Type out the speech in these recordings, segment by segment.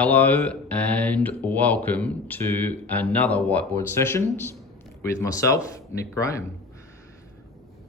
Hello and welcome to another whiteboard sessions with myself, Nick Graham.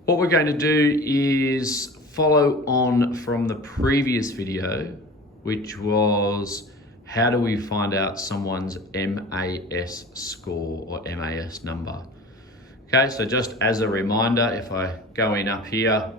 What we're going to do is follow on from the previous video, which was how do we find out someone's MAS score or MAS number. Okay, so just as a reminder, if I go in up here,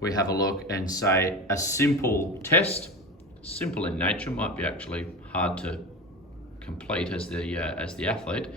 we have a look and say a simple test. Simple in nature, might be actually hard to complete as the athlete.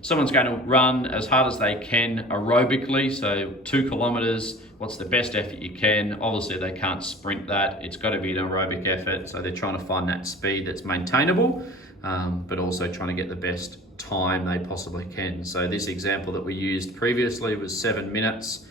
Someone's going to run as hard as they can aerobically, so 2 kilometers. What's the best effort you can? Obviously they can't sprint that. It's got to be an aerobic effort, so they're trying to find that speed that's maintainable, but also trying to get the best time they possibly can. So this example that we used previously was 7 minutes.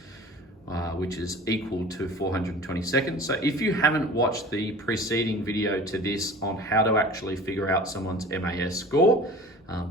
Which is equal to 420 seconds. So if you haven't watched the preceding video to this on how to actually figure out someone's MAS score,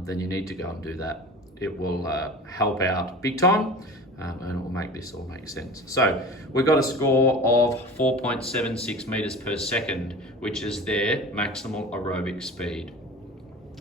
then you need to go and do that. It will help out big time and it will make this all make sense. So we've got a score of 4.76 meters per second, which is their maximal aerobic speed,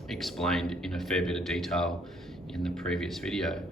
explained in a fair bit of detail in the previous video.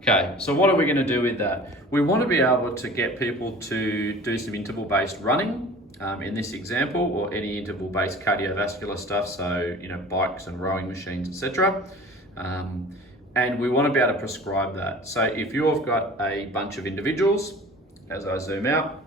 Okay, so what are we going to do with that? We want to be able to get people to do some interval-based running in this example, or any interval-based cardiovascular stuff, so bikes and rowing machines, etc. And we want to be able to prescribe that. So if you've got a bunch of individuals, as I zoom out,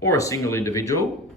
or a single individual,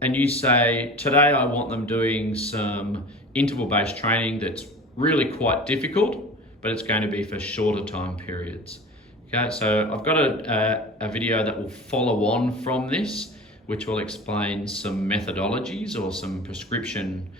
and you say, today I want them doing some interval-based training that's really quite difficult, but it's going to be for shorter time periods. Okay, so I've got a video that will follow on from this, which will explain some methodologies or some prescription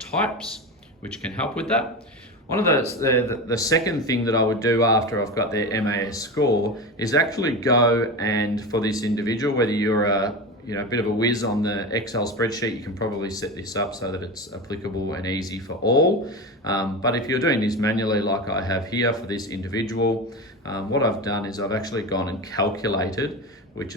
types, which can help with that. One of the second thing that I would do after I've got their MAS score is actually go and, for this individual, whether you're a bit of a whiz on the Excel spreadsheet, you can probably set this up so that it's applicable and easy for all. But if you're doing this manually like I have here for this individual, what I've done is I've actually gone and calculated, which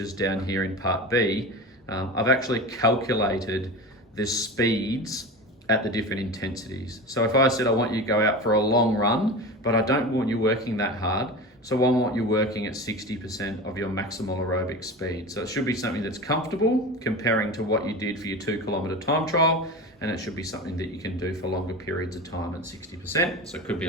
is down here in part B, I've actually calculated the speeds at the different intensities. So if I said I want you to go out for a long run, but I don't want you working that hard, so I want you working at 60% of your maximal aerobic speed. So it should be something that's comfortable comparing to what you did for your 2 kilometer time trial, and it should be something that you can do for longer periods of time at 60%. So it could be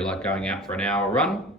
like going out for an hour run,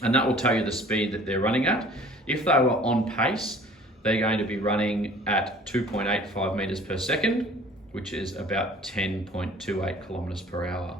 and that will tell you the speed that they're running at. If they were on pace, they're going to be running at 2.85 meters per second, which is about 10.28 kilometers per hour.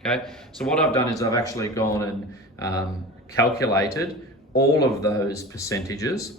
Okay, so what I've done is I've actually gone and calculated all of those percentages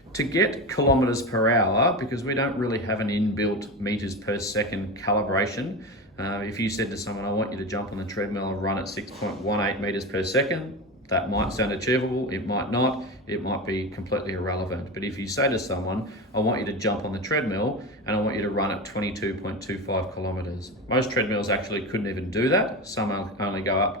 to get kilometers per hour, because we don't really have an inbuilt meters per second calibration. If you said to someone, I want you to jump on the treadmill and run at 6.18 meters per second, that might sound achievable, it might not, it might be completely irrelevant. But if you say to someone, I want you to jump on the treadmill and I want you to run at 22.25 kilometers. Most treadmills actually couldn't even do that. Some only go up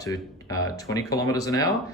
to 20 kilometers an hour.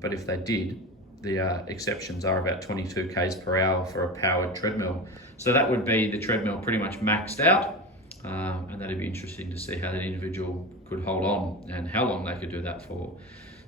But if they did, the exceptions are about 22 k's per hour for a powered treadmill. So that would be the treadmill pretty much maxed out, and that'd be interesting to see how that individual could hold on and how long they could do that for.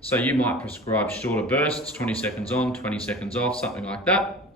So you might prescribe shorter bursts, 20 seconds on, 20 seconds off, something like that,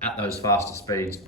at those faster speeds,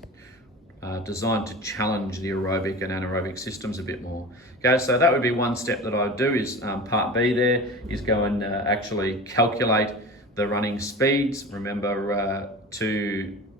designed to challenge the aerobic and anaerobic systems a bit more. Okay, so that would be one step that I would do is part B there, is go and actually calculate the running speeds. Remember,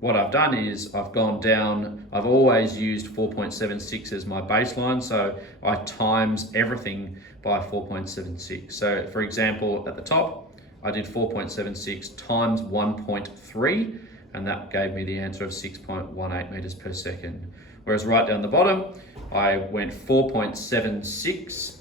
what I've done is I've gone down, I've always used 4.76 as my baseline, so I times everything by 4.76. So for example, at the top, I did 4.76 times 1.3, and that gave me the answer of 6.18 meters per second. Whereas right down the bottom, I went 4.76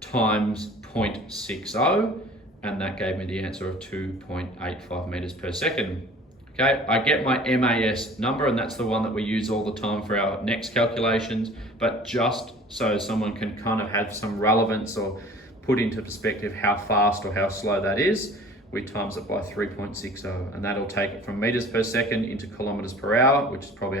times 0.60, and that gave me the answer of 2.85 meters per second. Okay, I get my MAS number, and that's the one that we use all the time for our next calculations, but just so someone can kind of have some relevance or put into perspective how fast or how slow that is, we times it by 3.60, and that'll take it from meters per second into kilometers per hour, which is probably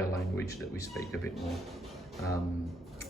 a language that we speak a bit more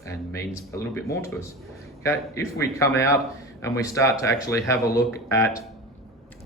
and means a little bit more to us. Okay, if we come out and we start to actually have a look at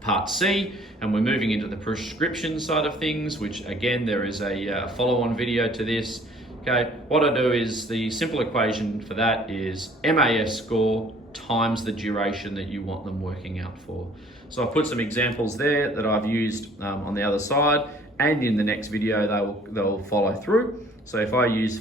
Part C, and we're moving into the prescription side of things, which again, there is a follow-on video to this. Okay, what I do is the simple equation for that is MAS score times the duration that you want them working out for. So I've put some examples there that I've used on the other side, and in the next video they'll follow through. So if I use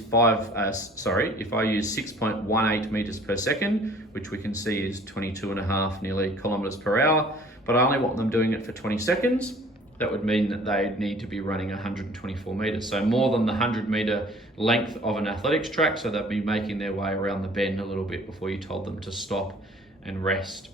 6.18 meters per second, which we can see is 22.5 nearly kilometers per hour, but I only want them doing it for 20 seconds, that would mean that they need to be running 124 meters. So more than the 100-meter length of an athletics track, so they'll be making their way around the bend a little bit before you told them to stop and rest.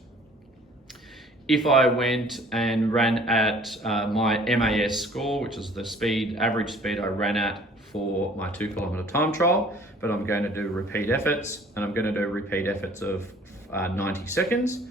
If I went and ran at my MAS score, which is the average speed I ran at for my 2-kilometer time trial, but I'm going to do repeat efforts, and I'm going to do repeat efforts of 90 seconds,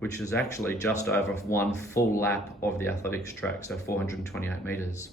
which is actually just over one full lap of the athletics track, so 428 meters.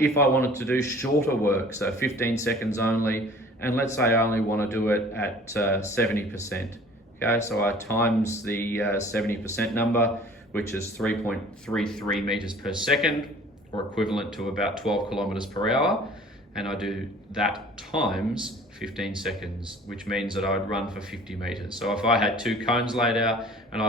If I wanted to do shorter work, so 15 seconds only, and let's say I only want to do it at 70%. Okay, so I times the 70% number, which is 3.33 meters per second, or equivalent to about 12 kilometers per hour. And I do that times 15 seconds, which means that I would run for 50 meters. So if I had 2 cones laid out and I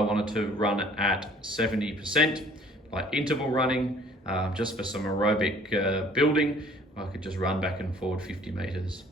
wanted to run at 70%, like interval running, just for some aerobic building, I could just run back and forward 50 meters.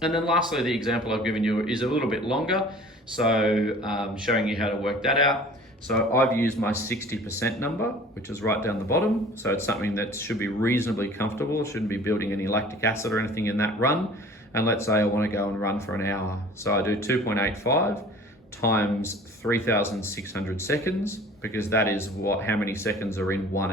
And then lastly, the example I've given you is a little bit longer, so showing you how to work that out. So I've used my 60% number, which is right down the bottom. So it's something that should be reasonably comfortable. Shouldn't be building any lactic acid or anything in that run. And let's say I want to go and run for an hour. So I do 2.85 times 3,600 seconds, because that is how many seconds are in 1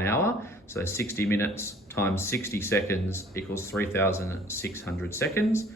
hour. So 60 minutes times 60 seconds equals 3,600 seconds.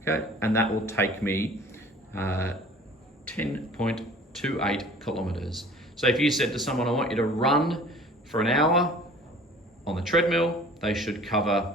Okay, and that will take me 10.28 kilometers. So if you said to someone, I want you to run for an hour on the treadmill, they should cover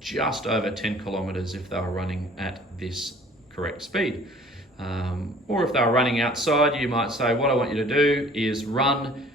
just over 10 kilometers if they were running at this correct speed. Or if they were running outside, you might say, what I want you to do is run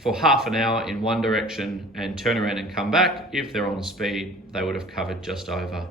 for half an hour in one direction and turn around and come back. If they're on speed, they would have covered just over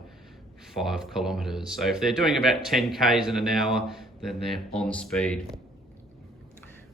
5 kilometers. So if they're doing about 10 Ks in an hour, then they're on speed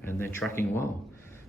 and they're tracking well.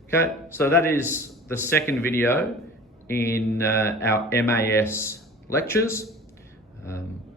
Okay, so that is the second video in our MAS lectures.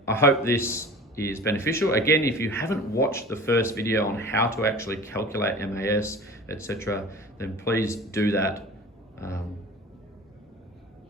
I hope this is beneficial. Again, if you haven't watched the first video on how to actually calculate MAS, etc., then please do that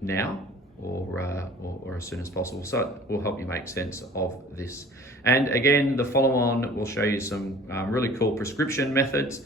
now or as soon as possible. So it will help you make sense of this. And again, the follow-on will show you some really cool prescription methods,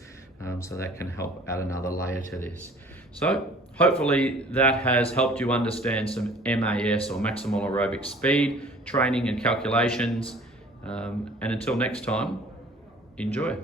so that can help add another layer to this. So hopefully that has helped you understand some MAS or maximal aerobic speed training and calculations. And until next time, enjoy.